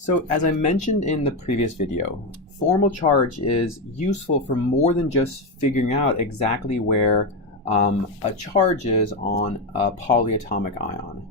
So as I mentioned in the previous video, formal charge is useful for more than just figuring out exactly where a charge is on a polyatomic ion.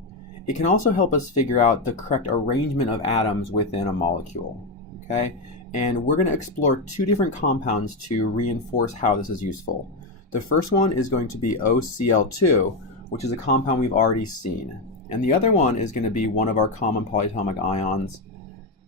It can also help us figure out the correct arrangement of atoms within a molecule. Okay? And we're going to explore two different compounds to reinforce how this is useful. The first one is going to be OCl2, which is a compound we've already seen. And the other one is going to be one of our common polyatomic ions,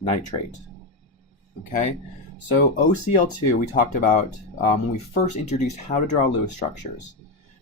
nitrate. Okay, so OCl2 we talked about when we first introduced how to draw Lewis structures,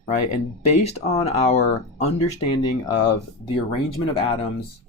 right? And based on our understanding of the arrangement of atoms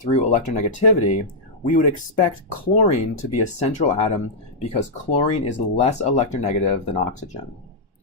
through electronegativity, we would expect chlorine to be a central atom because chlorine is less electronegative than oxygen.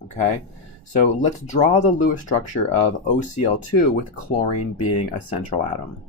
Okay, so let's draw the Lewis structure of OCl2 with chlorine being a central atom.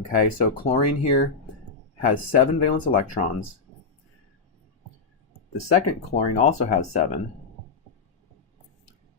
Okay, so chlorine here has 7 valence electrons. The second chlorine also has 7.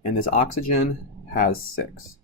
And this oxygen has 6.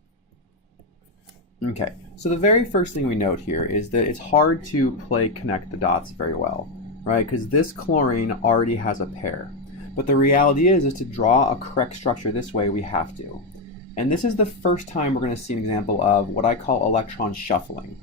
Okay, so the very first thing we note here is that it's hard to connect the dots very well, right? Because this chlorine already has a pair. But the reality is to draw a correct structure this way, we have to. And this is the first time we're going to see an example of what I call electron shuffling,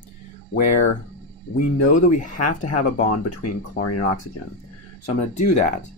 where we know that we have to have a bond between chlorine and oxygen. So I'm going to do that.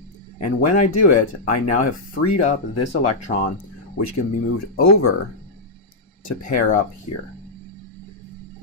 And when I do it, I now have freed up this electron, which can be moved over to pair up here.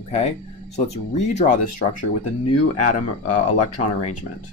Okay? So let's redraw this structure with the new atom electron arrangement.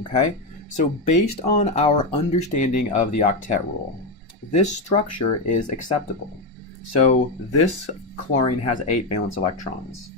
Okay? So based on our understanding of the octet rule, this structure is acceptable. So this chlorine has 8 valence electrons.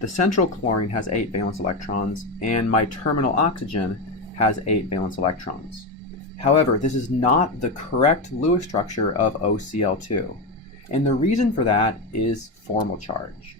The central chlorine has 8 valence electrons, and my terminal oxygen has 8 valence electrons. However, this is not the correct Lewis structure of OCl2. And the reason for that is formal charge.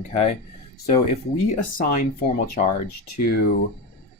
Okay? So if we assign formal charge to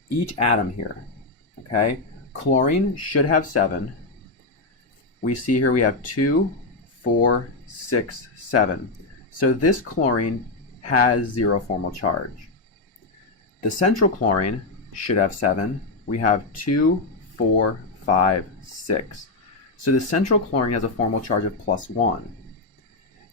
each atom here, okay, chlorine should have 7. We see here we have 2, 4, 6, 7. So this chlorine has 0 formal charge. The central chlorine should have 7. We have 2, 4, 5, 6. So the central chlorine has a formal charge of +1.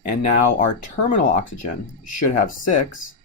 And now our terminal oxygen should have 6.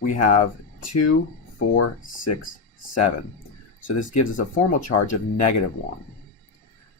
We have 2, 4, 6, 7. So this gives us a formal charge of -1.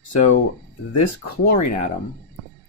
So this chlorine atom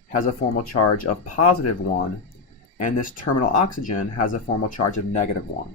has a formal charge of +1, and this terminal oxygen has a formal charge of -1.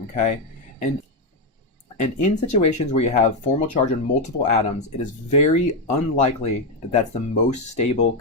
Okay? And in situations where you have formal charge on multiple atoms, it is very unlikely that that's the most stable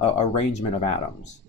arrangement of atoms.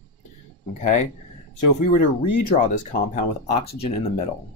Okay? So if we were to redraw this compound with oxygen in the middle,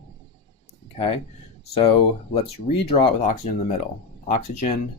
okay? So let's redraw it with oxygen in the middle. Oxygen.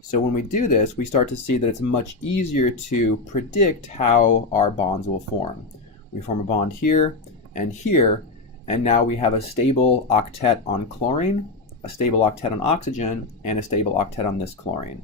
So when we do this, we start to see that it's much easier to predict how our bonds will form. We form a bond here, and now we have a stable octet on chlorine, a stable octet on oxygen, and a stable octet on this chlorine.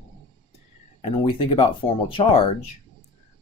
And when we think about formal charge,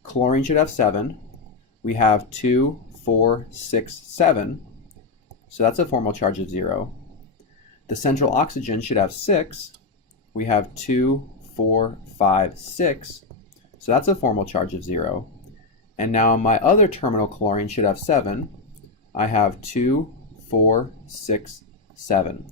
chlorine should have 7. We have 2, 4, 6, 7. So that's a formal charge of 0. The central oxygen should have 6. We have 2, 4, 5, 6. So that's a formal charge of 0. And now my other terminal chlorine should have 7. I have 2, 4, 6, 7.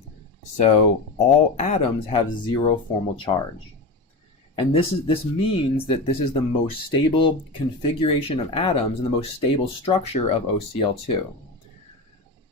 So all atoms have 0 formal charge. And this means that this is the most stable configuration of atoms and the most stable structure of OCl2.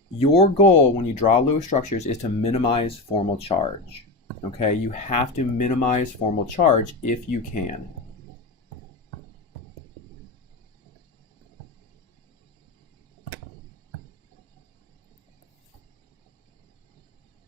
Your goal when you draw Lewis structures is to minimize formal charge. Okay, you have to minimize formal charge if you can.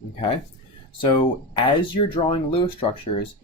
Okay, so as you're drawing Lewis structures,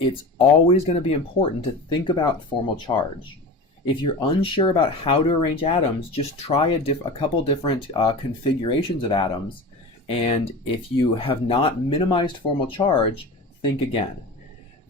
it's always going to be important to think about formal charge. If you're unsure about how to arrange atoms, just try a couple different configurations of atoms, and if you have not minimized formal charge, think again.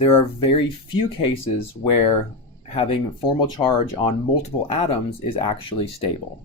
there are very few cases where having formal charge on multiple atoms is actually stable.